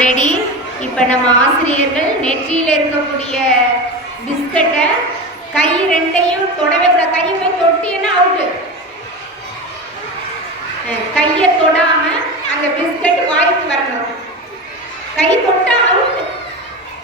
Ready. இப்போ நம்ம ஆசிரியர்கள் நெற்றியில் இருக்கக்கூடிய பிஸ்கட்டை கை ரெண்டையும் தொடவே கூட, கையை போய் தொட்டின்னா அவுட்டு. கையை தொடாம அந்த பிஸ்கட் வாய்க்கு வரணும். கை தொட்டா அவுட்டு.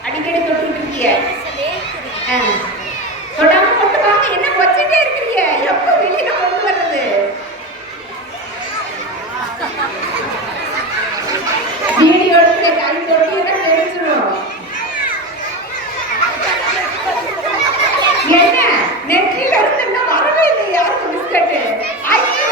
அடிக்கடி தொட்டுட்டு இருக்கிய, தொடாம கொட்டுவாங்க. என்ன வச்சுட்டே இருக்கிறீங்க? எப்போ வெளியில கொண்டு வர்றது? வீடியோ எடுத்து கை தொட்டினா தெரிஞ்சிடும். என்ன நெற்றியில இருந்து இன்னும் வரவே இல்லை யாருக்கும் பிஸ்கட்டு. ஐயோ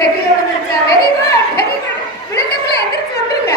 செகண்ட் வந்துருச்சா? Very good, very good. விழுந்தவங்கள எந்திரிச்சு வந்துருங்க.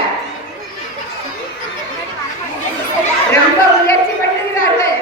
ரொம்ப முயற்சி பண்ணுகிறார்கள்.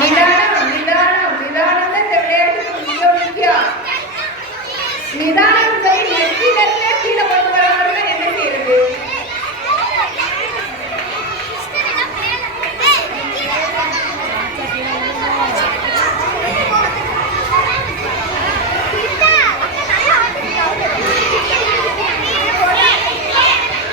நிதானம் நிதானம் நிதானம் தான் இந்த விளையாட்டுக்கு மிக முக்கியம். நிதானம் போய் நெற்றியிலே கீழே கொண்டு வர என்ன செய்யறது?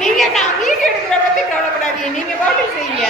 நீங்க நான் வீடியோ எடுக்கிற பத்தி கவலைப்படாதீங்க, நீங்க பாட்டில் செய்யுங்க.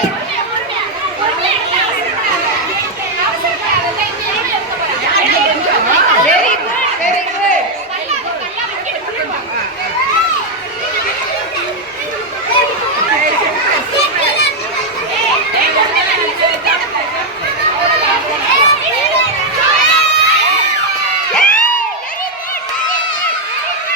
Very good, very good.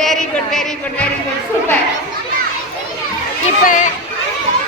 Very good, very good, very good, super. இப்போ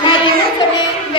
நான் என்ன சொன்னேன்? இந்த